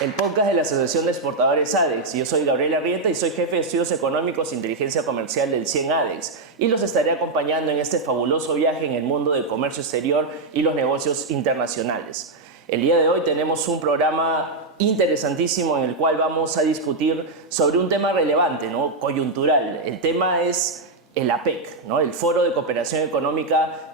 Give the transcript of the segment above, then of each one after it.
el podcast de la Asociación de Exportadores ADEX. Yo soy Gabriel Arrieta y soy jefe de Estudios Económicos e Inteligencia Comercial del CIEN ADEX y los estaré acompañando en este fabuloso viaje en el mundo del comercio exterior y los negocios internacionales. El día de hoy tenemos un programa interesantísimo en el cual vamos a discutir sobre un tema relevante, ¿no? Coyuntural. El tema es el APEC, ¿no? El Foro de Cooperación Económica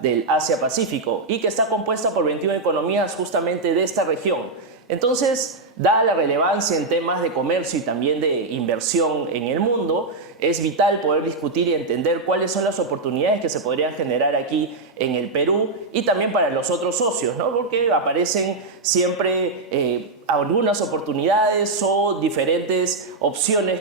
del Asia-Pacífico, y que está compuesta por 21 economías justamente de esta región. Entonces, dada la relevancia en temas de comercio y también de inversión en el mundo, es vital poder discutir y entender cuáles son las oportunidades que se podrían generar aquí en el Perú y también para los otros socios, ¿no? Porque aparecen siempre algunas oportunidades o diferentes opciones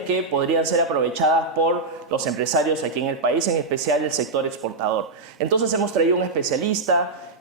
que podrían ser aprovechadas por los empresarios aquí en el país, en especial el sector exportador. Entonces hemos traído un especialista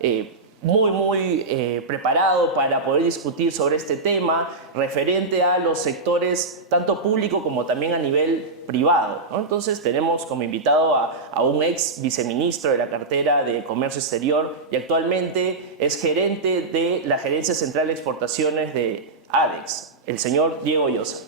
muy preparado para poder discutir sobre este tema referente a los sectores tanto público como también a nivel privado, ¿no? Entonces tenemos como invitado a un ex viceministro de la cartera de Comercio Exterior y actualmente es gerente de la Gerencia Central de Exportaciones de ADEX, el señor Diego Llosa.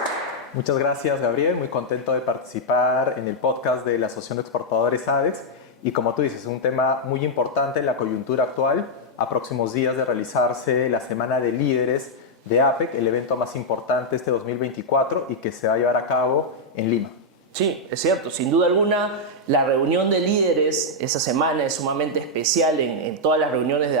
Muchas gracias, Gabriel. Muy contento de participar en el podcast de la Asociación de Exportadores ADEX. Y como tú dices, es un tema muy importante en la coyuntura actual, a próximos días de realizarse la Semana de Líderes de APEC, el evento más importante este 2024 y que se va a llevar a cabo en Lima. Sí, es cierto, sin duda alguna, la reunión de líderes esa semana es sumamente especial en todas las reuniones de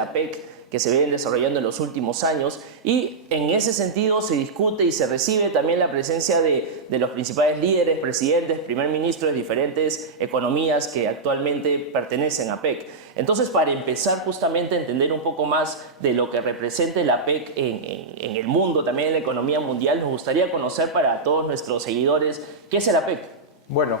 APEC que se vienen desarrollando en los últimos años, y en ese sentido se discute y se recibe también la presencia de los principales líderes, presidentes, primer ministros de diferentes economías que actualmente pertenecen a APEC. Entonces, para empezar justamente a entender un poco más de lo que representa el APEC en el mundo, también en la economía mundial, nos gustaría conocer para todos nuestros seguidores qué es el APEC. Bueno,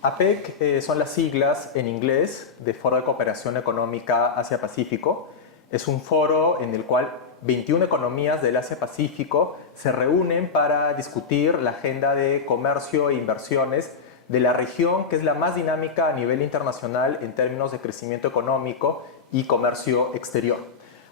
APEC son las siglas en inglés de Foro de Cooperación Económica Asia-Pacífico. Es un foro en el cual 21 economías del Asia-Pacífico se reúnen para discutir la agenda de comercio e inversiones de la región, que es la más dinámica a nivel internacional en términos de crecimiento económico y comercio exterior.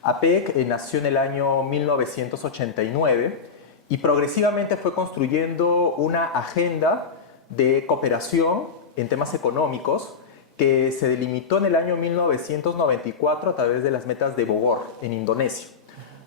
APEC nació en el año 1989 y progresivamente fue construyendo una agenda de cooperación en temas económicos que se delimitó en el año 1994 a través de las metas de Bogor, en Indonesia.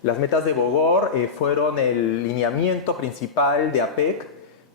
Las metas de Bogor fueron el lineamiento principal de APEC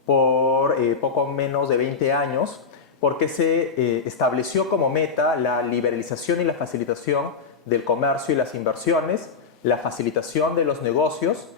por poco menos de 20 años, porque se estableció como meta la liberalización y la facilitación del comercio y las inversiones, la facilitación de los negocios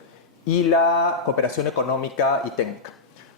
y la cooperación económica y técnica.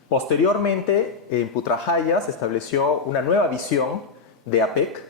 Posteriormente, en Putrajaya se estableció una nueva visión de APEC,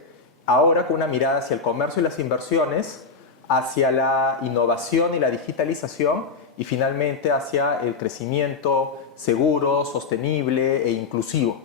ahora con una mirada hacia el comercio y las inversiones, hacia la innovación y la digitalización y finalmente hacia el crecimiento seguro, sostenible e inclusivo.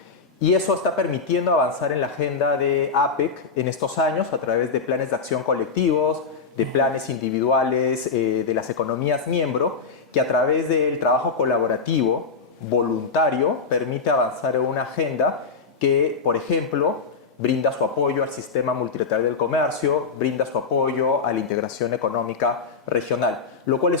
Y eso está permitiendo avanzar en la agenda de APEC en estos años a través de planes de acción colectivos, de planes individuales de las economías miembro, que a través del trabajo colaborativo, voluntario, permite avanzar en una agenda que, por ejemplo, brinda su apoyo al sistema multilateral del comercio, brinda su apoyo a la integración económica regional, lo cual es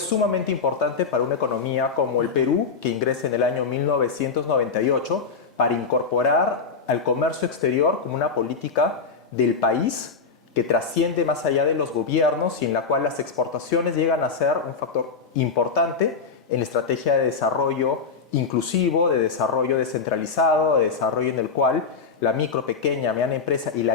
sumamente importante para una economía como el Perú, que ingresa en el año 1998 para incorporar al comercio exterior como una política del país que trasciende más allá de los gobiernos y en la cual las exportaciones llegan a ser un factor importante en la estrategia de desarrollo inclusivo, de desarrollo descentralizado, de desarrollo en el cual la micro, pequeña, mediana empresa y la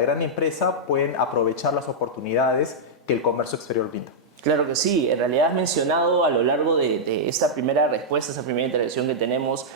gran empresa pueden aprovechar las oportunidades que el comercio exterior brinda. Claro que sí, en realidad has mencionado a lo largo de esta primera respuesta, esta primera intervención que tenemos,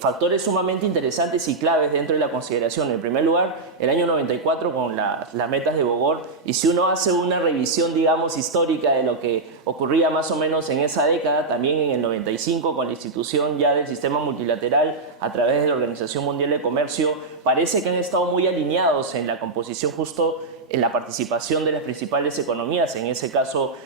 factores sumamente interesantes y claves dentro de la consideración. En primer lugar, el año 94 con las metas de Bogor, y si uno hace una revisión, digamos, histórica de lo que ocurría más o menos en esa década, también en el 95 con la institución ya del sistema multilateral a través de la Organización Mundial de Comercio, parece que han estado muy alineados en la composición justo en la participación de las principales economías, en ese caso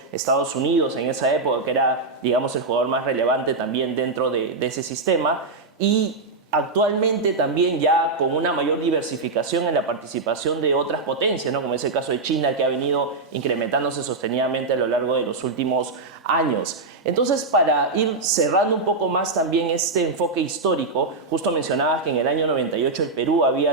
Estados Unidos en esa época, que era, digamos, el jugador más relevante también dentro de ese sistema. Y actualmente también ya con una mayor diversificación en la participación de otras potencias, ¿no? Como es el caso de China, que ha venido incrementándose sostenidamente a lo largo de los últimos años. Entonces, para ir cerrando un poco más también este enfoque histórico, justo mencionabas que en el año 98 el Perú había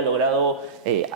logrado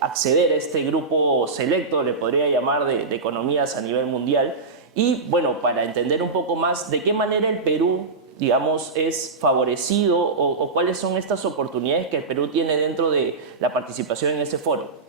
acceder a este grupo selecto, le podría llamar, de economías a nivel mundial. Y bueno, para entender un poco más de qué manera el Perú, digamos, es favorecido o cuáles son estas oportunidades que el Perú tiene dentro de la participación en este foro.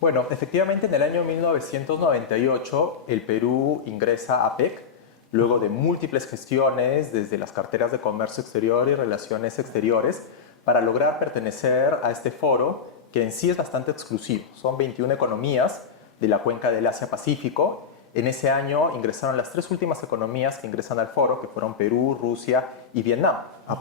Bueno, efectivamente en el año 1998 el Perú ingresa a APEC, luego de múltiples gestiones desde las carteras de comercio exterior y relaciones exteriores, para lograr pertenecer a este foro que en sí es bastante exclusivo. Son 21 economías de la cuenca del Asia-Pacífico. En ese año ingresaron las 3 últimas economías que ingresan al foro, que fueron Perú, Rusia y Vietnam. A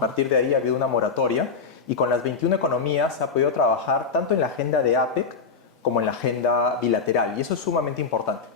partir de ahí ha habido una moratoria y con las 21 economías se ha podido trabajar tanto en la agenda de APEC como en la agenda bilateral, y eso es sumamente importante.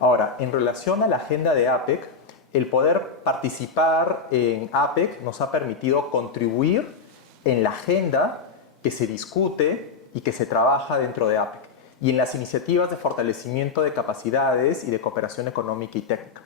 Ahora, en relación a la agenda de APEC, el poder participar en APEC nos ha permitido contribuir en la agenda que se discute y que se trabaja dentro de APEC, y en las iniciativas de fortalecimiento de capacidades y de cooperación económica y técnica.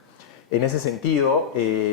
En ese sentido,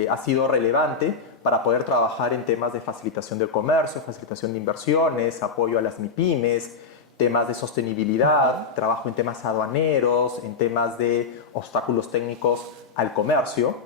ha sido relevante para poder trabajar en temas de facilitación del comercio, facilitación de inversiones, apoyo a las MIPYMES, temas de sostenibilidad, trabajo en temas aduaneros, en temas de obstáculos técnicos al comercio.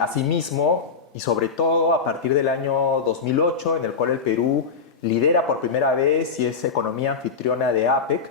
Asimismo, y sobre todo a partir del año 2008, en el cual el Perú lidera por primera vez y es economía anfitriona de APEC,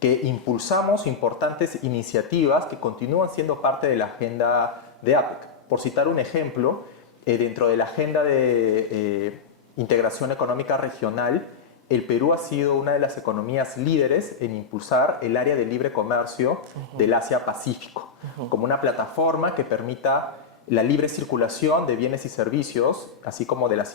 que impulsamos importantes iniciativas que continúan siendo parte de la agenda de APEC. Por citar un ejemplo, dentro de la agenda de integración económica regional, el Perú ha sido una de las economías líderes en impulsar el área de libre comercio del Asia-Pacífico, como una plataforma que permita la libre circulación de bienes y servicios, así como de las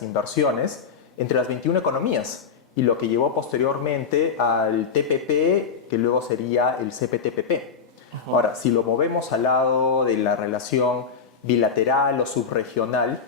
inversiones, entre las 21 economías, y lo que llevó posteriormente al TPP, que luego sería el CPTPP. Ahora, si lo movemos al lado de la relación bilateral o subregional,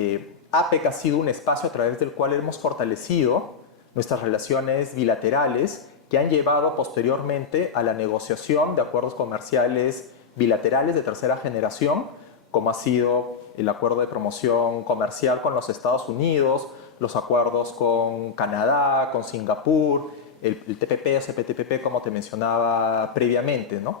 APEC ha sido un espacio a través del cual hemos fortalecido nuestras relaciones bilaterales que han llevado posteriormente a la negociación de acuerdos comerciales bilaterales de tercera generación, como ha sido el acuerdo de promoción comercial con los Estados Unidos, los acuerdos con Canadá, con Singapur, el TPP o CPTPP, como te mencionaba previamente, ¿no?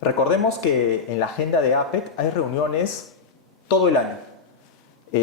Recordemos que en la agenda de APEC hay reuniones todo el año,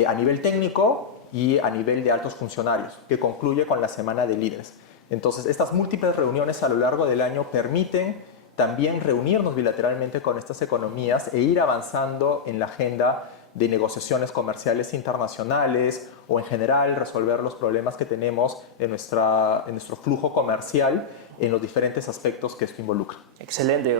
a nivel técnico y a nivel de altos funcionarios, que concluye con la Semana de Líderes. Entonces, estas múltiples reuniones a lo largo del año permiten también reunirnos bilateralmente con estas economías e ir avanzando en la agenda de negociaciones comerciales internacionales o en general resolver los problemas que tenemos en nuestro flujo comercial en los diferentes aspectos que esto involucra. Excelente.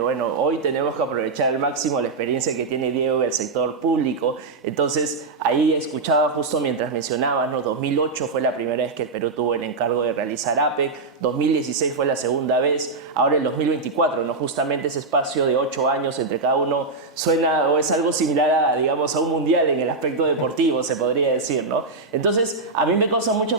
Bueno, hoy tenemos que aprovechar al máximo la experiencia que tiene Diego en el sector público. Entonces, ahí escuchaba justo mientras mencionabas, ¿no? 2008 fue la primera vez que el Perú tuvo el encargo de realizar APEC, 2016 fue la segunda vez, ahora el 2024, ¿no? Justamente ese espacio de 8 años entre cada uno suena o es algo similar a, digamos, a un mundial en el aspecto deportivo, se podría decir, ¿no? Entonces, a mí me causa mucha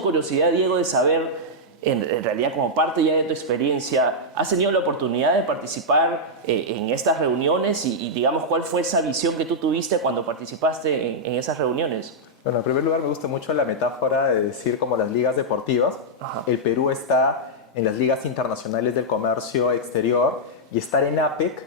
curiosidad, Diego, de saber, en realidad, como parte ya de tu experiencia, ¿has tenido la oportunidad de participar en estas reuniones y, digamos, cuál fue esa visión que tú tuviste cuando participaste en esas reuniones? Bueno, en primer lugar me gusta mucho la metáfora de decir como las ligas deportivas. Ajá. El Perú está en las ligas internacionales del comercio exterior y estar en APEC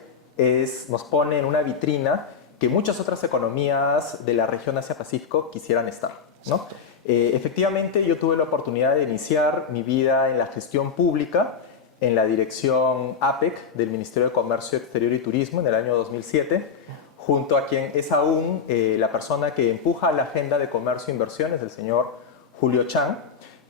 nos pone en una vitrina que muchas otras economías de la región Asia-Pacífico quisieran estar, ¿no? Efectivamente, yo tuve la oportunidad de iniciar mi vida en la gestión pública en la dirección APEC del Ministerio de Comercio Exterior y Turismo en el año 2007, junto a quien es aún la persona que empuja la agenda de comercio e inversiones, el señor Julio Chang.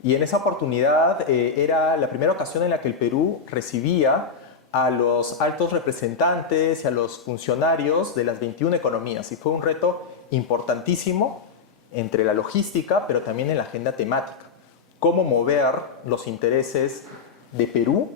Y en esa oportunidad era la primera ocasión en la que el Perú recibía a los altos representantes y a los funcionarios de las 21 economías. Y fue un reto importantísimo entre la logística, pero también en la agenda temática. Cómo mover los intereses de Perú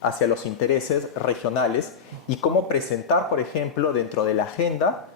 hacia los intereses regionales y cómo presentar, por ejemplo, dentro de la agenda,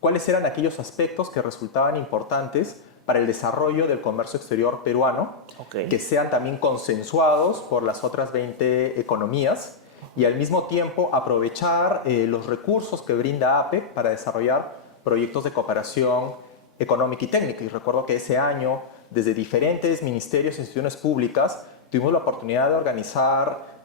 cuáles eran aquellos aspectos que resultaban importantes para el desarrollo del comercio exterior peruano, Ok. que sean también consensuados por las otras 20 economías y al mismo tiempo aprovechar los recursos que brinda APEC para desarrollar proyectos de cooperación económica y técnica. Y recuerdo que ese año, desde diferentes ministerios e instituciones públicas, tuvimos la oportunidad de organizar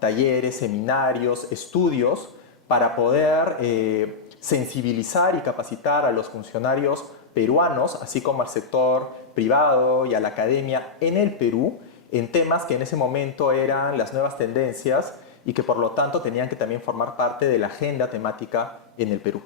talleres, seminarios, estudios para poder sensibilizar y capacitar a los funcionarios peruanos, así como al sector privado y a la academia en el Perú, en temas que en ese momento eran las nuevas tendencias y que por lo tanto tenían que también formar parte de la agenda temática en el Perú.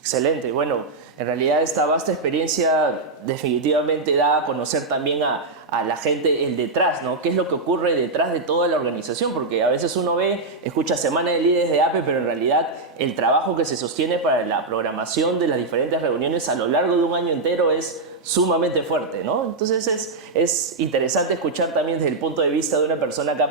Excelente. Bueno, en realidad esta vasta experiencia definitivamente da a conocer también a la gente el detrás, ¿no? ¿Qué es lo que ocurre detrás de toda la organización? Porque a veces uno escucha Semana de Líderes de APEC, pero en realidad el trabajo que se sostiene para la programación de las diferentes reuniones a lo largo de un año entero es sumamente fuerte, ¿no? Entonces es interesante escuchar también desde el punto de vista de una persona que ha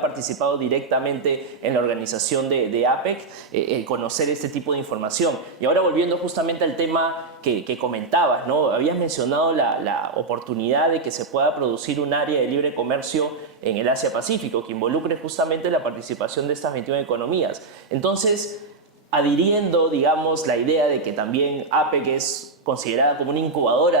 participado directamente en la organización de APEC, conocer este tipo de información. Y ahora volviendo justamente al tema que comentabas, ¿no? Habías mencionado la oportunidad de que se pueda producir un área de libre comercio en el Asia-Pacífico que involucre justamente la participación de estas 21 economías. Entonces, adhiriendo, digamos, la idea de que también APEC es considerada como una incubadora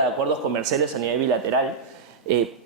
de acuerdos comerciales a nivel bilateral,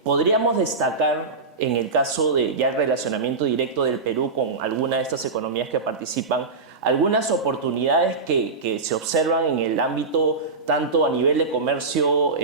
podríamos destacar en el caso de ya el relacionamiento directo del Perú con alguna de estas economías que participan, algunas oportunidades que se observan en el ámbito tanto a nivel de comercio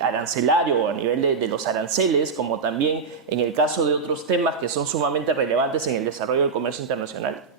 arancelario o a nivel de los aranceles, como también en el caso de otros temas que son sumamente relevantes en el desarrollo del comercio internacional.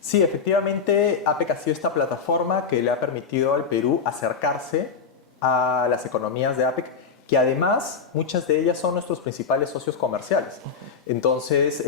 Sí, efectivamente, APEC ha sido esta plataforma que le ha permitido al Perú acercarse a las economías de APEC, que además muchas de ellas son nuestros principales socios comerciales. Entonces,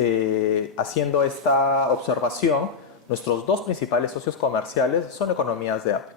haciendo esta observación, nuestros dos principales socios comerciales son economías de APEC.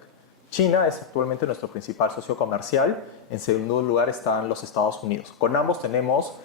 China es actualmente nuestro principal socio comercial. En segundo lugar están los Estados Unidos. Con ambos tenemos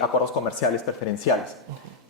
acuerdos comerciales preferenciales.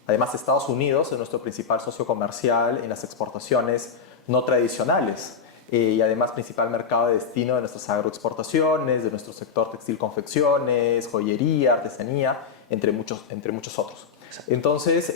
Además, Estados Unidos es nuestro principal socio comercial en las exportaciones no tradicionales y además principal mercado de destino de nuestras agroexportaciones, de nuestro sector textil-confecciones, joyería, artesanía, entre muchos otros. Entonces,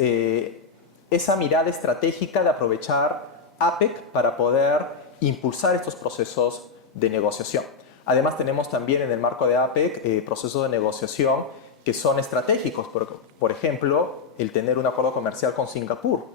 esa mirada estratégica de aprovechar APEC para poder impulsar estos procesos de negociación. Además, tenemos también en el marco de APEC procesos de negociación que son estratégicos, por ejemplo, el tener un acuerdo comercial con Singapur,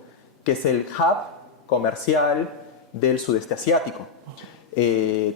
que es el hub comercial del sudeste asiático.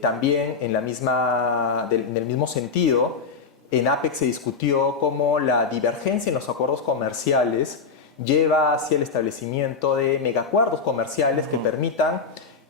También en el mismo sentido, en APEC se discutió cómo la divergencia en los acuerdos comerciales lleva hacia el establecimiento de megacuerdos comerciales que permitan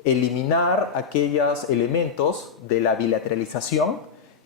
eliminar aquellos elementos de la bilateralización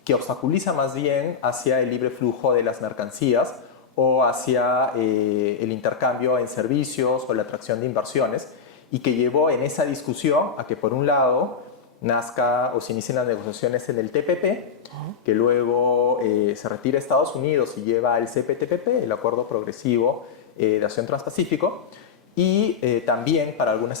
que obstaculiza más bien hacia el libre flujo de las mercancías o hacia el intercambio en servicios o la atracción de inversiones, y que llevó en esa discusión a que por un lado nazca o se inicien las negociaciones en el TPP, que luego se retira Estados Unidos y lleva al CPTPP, el Acuerdo Progresivo de Acción Transpacífico, y también para algunas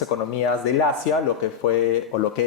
economías del Asia lo que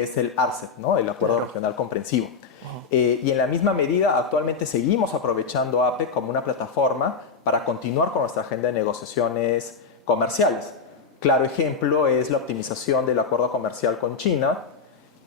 es el RCEP, ¿no? El Acuerdo Regional Comprensivo. Y en la misma medida, actualmente seguimos aprovechando APEC como una plataforma para continuar con nuestra agenda de negociaciones comerciales. Claro ejemplo es la optimización del acuerdo comercial con China,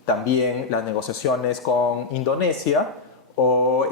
también las negociaciones con Indonesia o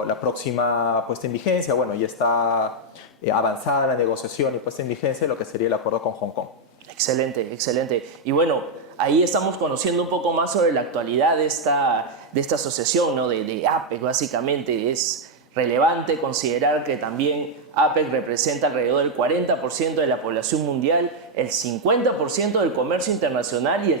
la próxima puesta en vigencia. Bueno, ya está avanzada la negociación y puesta en vigencia lo que sería el acuerdo con Hong Kong. Excelente, excelente. Y bueno, ahí estamos conociendo un poco más sobre la actualidad de esta asociación, ¿no? de APEC, básicamente. Es relevante considerar que también APEC representa alrededor del 40% de la población mundial, el 50% del comercio internacional y el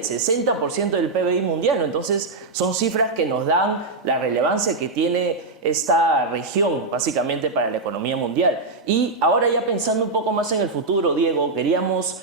60% del PBI mundial. Entonces, son cifras que nos dan la relevancia que tiene esta región, básicamente, para la economía mundial. Y ahora ya pensando un poco más en el futuro, Diego, queríamos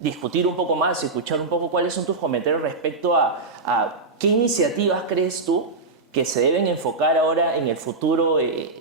discutir un poco más y escuchar un poco cuáles son tus comentarios respecto a qué iniciativas crees tú que se deben enfocar ahora en el futuro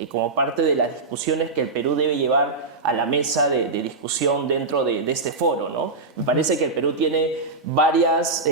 como parte de las discusiones que el Perú debe llevar a la mesa de discusión dentro de este foro, ¿no? Me parece que el Perú tiene varias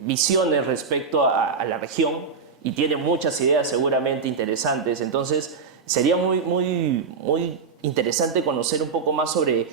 visiones respecto a la región y tiene muchas ideas seguramente interesantes. Entonces, sería muy interesante conocer un poco más sobre,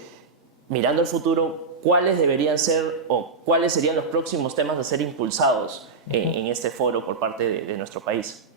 mirando al futuro, cuáles deberían ser o cuáles serían los próximos temas a ser impulsados en este foro por parte de nuestro país.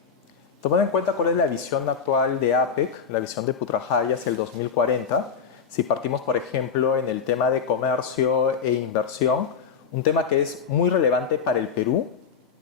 Tomando en cuenta cuál es la visión actual de APEC, la visión de Putrajaya hacia el 2040, si partimos, por ejemplo, en el tema de comercio e inversión, un tema que es muy relevante para el Perú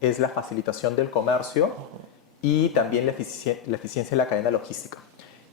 es la facilitación del comercio y también la eficiencia de la cadena logística.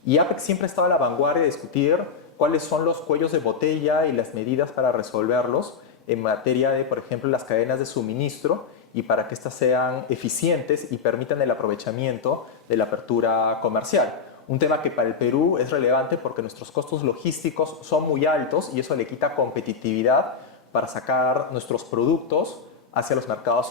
Y APEC siempre ha estado a la vanguardia de discutir cuáles son los cuellos de botella y las medidas para resolverlos en materia de, por ejemplo, las cadenas de suministro y para que éstas sean eficientes y permitan el aprovechamiento de la apertura comercial. Un tema que para el Perú es relevante porque nuestros costos logísticos son muy altos y eso le quita competitividad para sacar nuestros productos hacia los mercados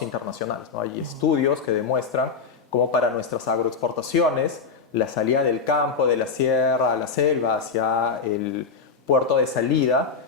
internacionales, ¿no? Hay estudios que demuestran cómo para nuestras agroexportaciones la salida del campo, de la sierra a la selva hacia el puerto de salida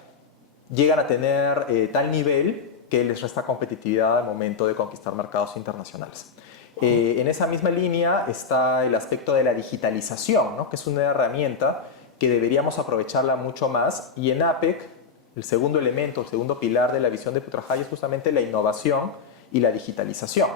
llegan a tener tal nivel que les resta competitividad al momento de conquistar mercados internacionales. En esa misma línea está el aspecto de la digitalización, ¿no? Que es una herramienta que deberíamos aprovecharla mucho más, y en APEC el segundo elemento, el segundo pilar de la visión de Putrajaya es justamente la innovación y la digitalización.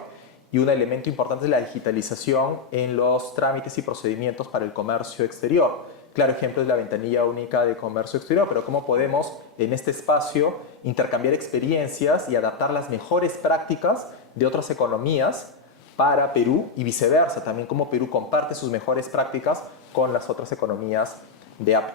Y un elemento importante es la digitalización en los trámites y procedimientos para el comercio exterior. Claro ejemplo es la ventanilla única de comercio exterior, pero cómo podemos en este espacio intercambiar experiencias y adaptar las mejores prácticas de otras economías para Perú y viceversa, también cómo Perú comparte sus mejores prácticas con las otras economías de APEC.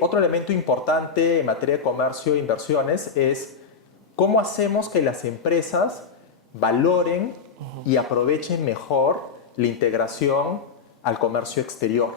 Otro elemento importante en materia de comercio e inversiones es cómo hacemos que las empresas valoren y aprovechen mejor la integración al comercio exterior.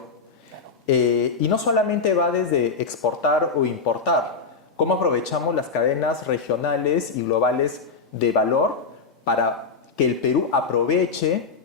Y no solamente va desde exportar o importar, cómo aprovechamos las cadenas regionales y globales de valor para que el Perú aproveche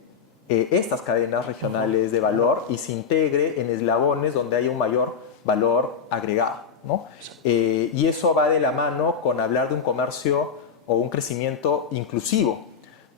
estas cadenas regionales de valor y se integre en eslabones donde haya un mayor valor agregado, ¿no? Y eso va de la mano con hablar de un comercio o un crecimiento inclusivo,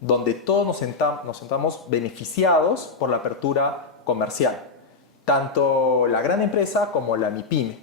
donde todos nos sentamos beneficiados por la apertura comercial, tanto la gran empresa como la MIPYME,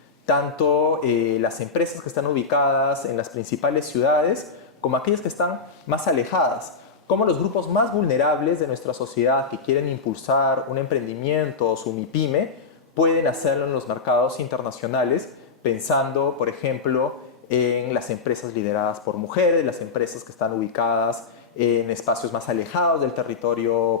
tanto las empresas que están ubicadas en las principales ciudades como aquellas que están más alejadas, como los grupos más vulnerables de nuestra sociedad que quieren impulsar un emprendimiento o su MIPYME pueden hacerlo en los mercados internacionales, pensando, por ejemplo, en las empresas lideradas por mujeres, las empresas que están ubicadas en espacios más alejados del territorio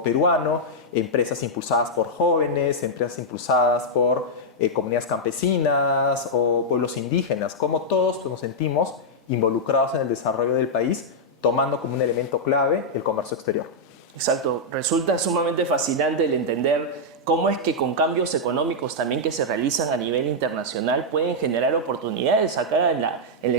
peruano, empresas impulsadas por jóvenes, empresas impulsadas por comunidades campesinas o pueblos indígenas, como todos nos sentimos involucrados en el desarrollo del país, tomando como un elemento clave el comercio exterior. Exacto, resulta sumamente fascinante el entender cómo es que con cambios económicos también que se realizan a nivel internacional pueden generar oportunidades acá en la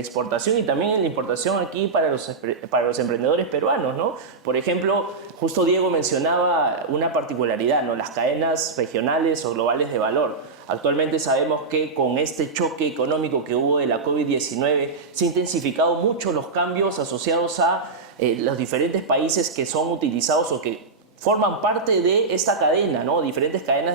exportación y también en la importación aquí para los emprendedores peruanos, ¿no? Por ejemplo, justo Diego mencionaba una particularidad, ¿no? Las cadenas regionales o globales de valor. Actualmente sabemos que con este choque económico que hubo de la COVID-19 se han intensificado mucho los cambios asociados a los diferentes países que son utilizados o que forman parte de esta cadena, ¿no? Diferentes cadenas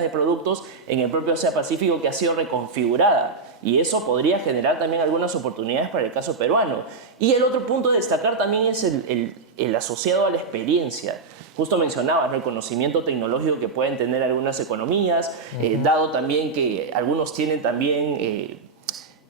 de productos en el propio Asia Pacífico que ha sido reconfigurada. Y eso podría generar también algunas oportunidades para el caso peruano. Y el otro punto a destacar también es el asociado a la experiencia. Justo mencionabas, ¿no?, el conocimiento tecnológico que pueden tener algunas economías, dado también que algunos tienen también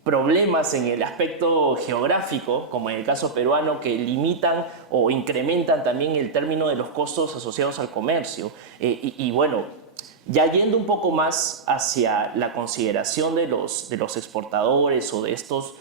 problemas en el aspecto geográfico, como en el caso peruano, que limitan o incrementan también el término de los costos asociados al comercio. Y bueno, ya yendo un poco más hacia la consideración de los exportadores o de estos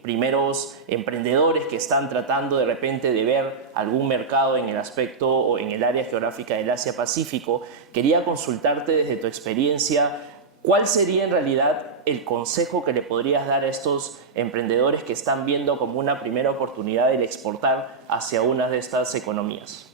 primeros emprendedores que están tratando de repente de ver algún mercado en el aspecto o en el área geográfica del Asia-Pacífico, quería consultarte desde tu experiencia, ¿cuál sería en realidad el consejo que le podrías dar a estos emprendedores que están viendo como una primera oportunidad el exportar hacia una de estas economías?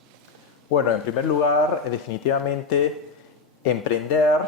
Bueno, en primer lugar, definitivamente emprender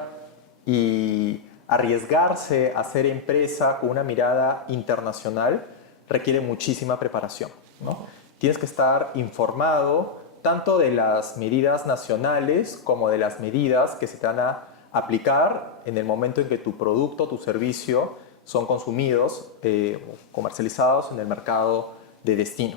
y arriesgarse a hacer empresa con una mirada internacional requiere muchísima preparación, ¿no? Tienes que estar informado tanto de las medidas nacionales como de las medidas que se te van a aplicar en el momento en que tu producto, tu servicio son consumidos o comercializados en el mercado de destino.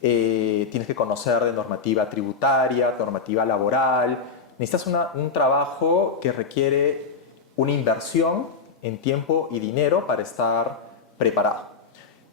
Tienes que conocer de normativa tributaria, normativa laboral. Necesitas un trabajo que requiere una inversión en tiempo y dinero para estar preparado.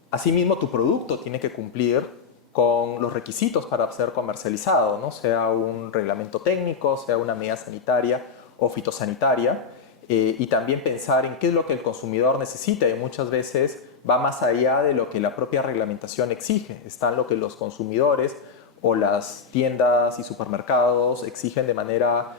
Asimismo, tu producto tiene que cumplir con los requisitos para ser comercializado, ¿no? Sea un reglamento técnico, sea una medida sanitaria o fitosanitaria, y también pensar en qué es lo que el consumidor necesita, y muchas veces va más allá de lo que la propia reglamentación exige. Está en lo que los consumidores o las tiendas y supermercados exigen de manera,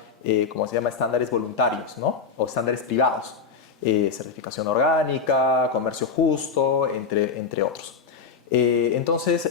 como se llama, estándares voluntarios, ¿no? O estándares privados. Certificación orgánica, comercio justo, entre otros. Entonces,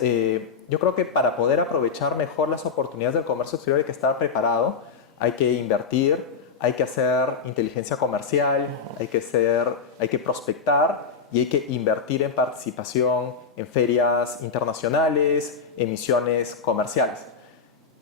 yo creo que para poder aprovechar mejor las oportunidades del comercio exterior hay que estar preparado, hay que invertir, hay que hacer inteligencia comercial, hay que prospectar y hay que invertir en participación en ferias internacionales, emisiones comerciales.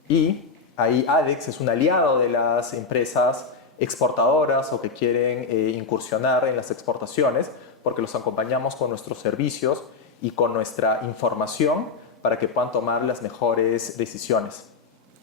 Y ahí ADEX es un aliado de las empresas exportadoras o que quieren incursionar en las exportaciones, porque los acompañamos con nuestros servicios y con nuestra información para que puedan tomar las mejores decisiones.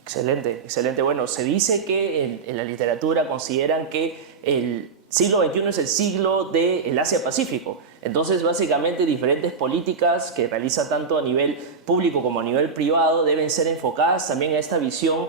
Excelente, excelente. Bueno, se dice que en la literatura consideran que el siglo XXI es el siglo del Asia-Pacífico. Entonces, básicamente, diferentes políticas que realiza tanto a nivel público como a nivel privado deben ser enfocadas también a esta visión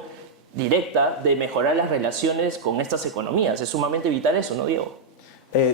directa de mejorar las relaciones con estas economías. Es sumamente vital eso, ¿no, Diego?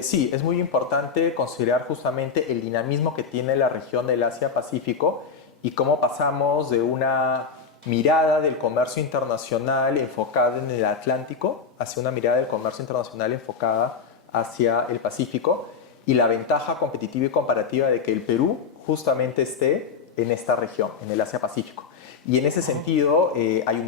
Sí, es muy importante considerar justamente el dinamismo que tiene la región del Asia-Pacífico y cómo pasamos de una mirada del comercio internacional enfocada en el Atlántico hacia una mirada del comercio internacional enfocada hacia el Pacífico, y la ventaja competitiva y comparativa de que el Perú justamente esté en esta región, en el Asia-Pacífico. Y en ese sentido hay un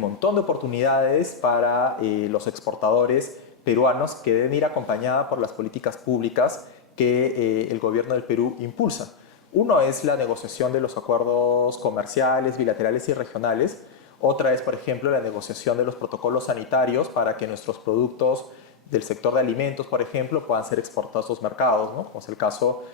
montón de oportunidades para los exportadores peruanos que deben ir acompañada por las políticas públicas que el gobierno del Perú impulsa. Uno es la negociación de los acuerdos comerciales, bilaterales y regionales. Otra es, por ejemplo, la negociación de los protocolos sanitarios para que nuestros productos del sector de alimentos, por ejemplo, puedan ser exportados a los mercados, ¿no? Como es el caso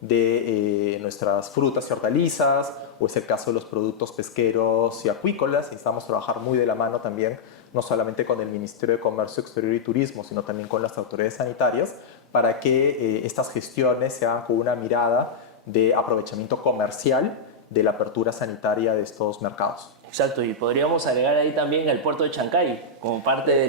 de nuestras frutas y hortalizas, o es el caso de los productos pesqueros y acuícolas. Necesitamos trabajar muy de la mano también, no solamente con el Ministerio de Comercio Exterior y Turismo, sino también con las autoridades sanitarias, para que estas gestiones se hagan con una mirada de aprovechamiento comercial de la apertura sanitaria de estos mercados. Exacto, y podríamos agregar ahí también el puerto de Chancay como parte de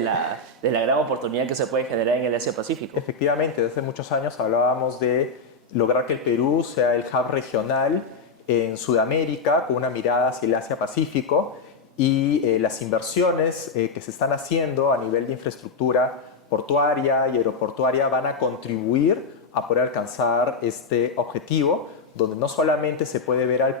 la gran oportunidad que se puede generar en el Asia-Pacífico. Efectivamente, desde muchos años hablábamos de lograr que el Perú sea el hub regional en Sudamérica con una mirada hacia el Asia-Pacífico, y las inversiones que se están haciendo a nivel de infraestructura portuaria y aeroportuaria van a contribuir a poder alcanzar este objetivo, donde no solamente se puede ver al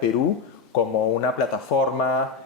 Perú como una plataforma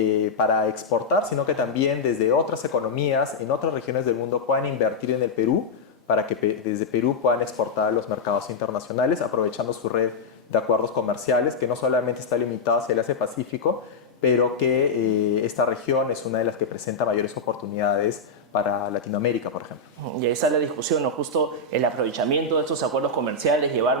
para exportar, sino que también desde otras economías en otras regiones del mundo puedan invertir en el Perú para que desde Perú puedan exportar a los mercados internacionales, aprovechando su red de acuerdos comerciales, que no solamente está limitada hacia el Asia-Pacífico, pero que esta región es una de las que presenta mayores oportunidades para Latinoamérica, por ejemplo. Y ahí está la discusión, ¿no? Justo el aprovechamiento de estos acuerdos comerciales, llevar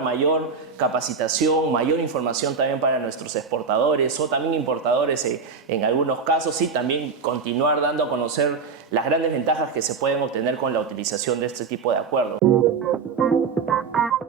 mayor capacitación, mayor información también para nuestros exportadores o también importadores en algunos casos, y también continuar dando a conocer las grandes ventajas que se pueden obtener con la utilización de este tipo de acuerdos.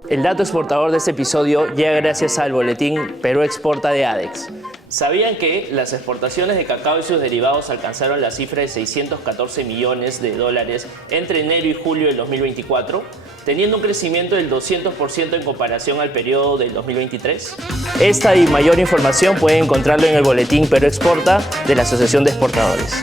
El dato exportador de este episodio llega gracias al boletín Perú Exporta de ADEX. ¿Sabían que las exportaciones de cacao y sus derivados alcanzaron la cifra de 614 millones de dólares entre enero y julio del 2024, teniendo un crecimiento del 200% en comparación al periodo del 2023? Esta y mayor información pueden encontrarlo en el boletín Perú Exporta de la Asociación de Exportadores.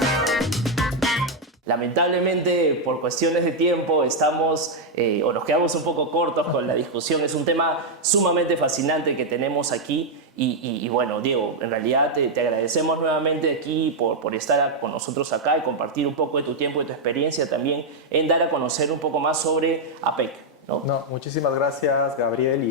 Lamentablemente, por cuestiones de tiempo, estamos o nos quedamos un poco cortos con la discusión. Es un tema sumamente fascinante que tenemos aquí. Y bueno, Diego, en realidad te agradecemos nuevamente aquí por estar con nosotros acá y compartir un poco de tu tiempo y tu experiencia también en dar a conocer un poco más sobre APEC, ¿no? No, muchísimas gracias, Gabriel,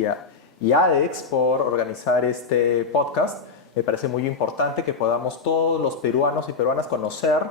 y ADEX por organizar este podcast. me parece muy importante que podamos todos los peruanos y peruanas conocer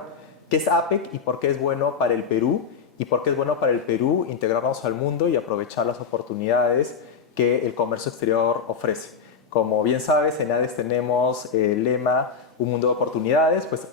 qué es APEC y por qué es bueno para el Perú, y por qué es bueno para el Perú integrarnos al mundo y aprovechar las oportunidades que el comercio exterior ofrece. Como bien sabes, en ADEX tenemos el lema Un mundo de oportunidades, pues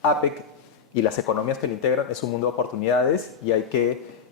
APEC y las economías que lo integran es un mundo de oportunidades y hay que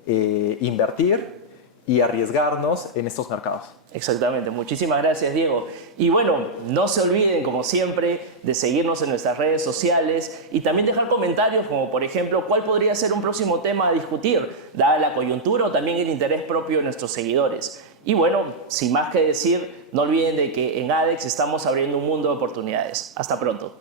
invertir y arriesgarnos en estos mercados. Exactamente, muchísimas gracias, Diego. Y bueno, no se olviden, como siempre, de seguirnos en nuestras redes sociales y también dejar comentarios como, por ejemplo, cuál podría ser un próximo tema a discutir, dada la coyuntura o también el interés propio de nuestros seguidores. Y bueno, sin más que decir, no olviden de que en ADEX estamos abriendo un mundo de oportunidades. Hasta pronto.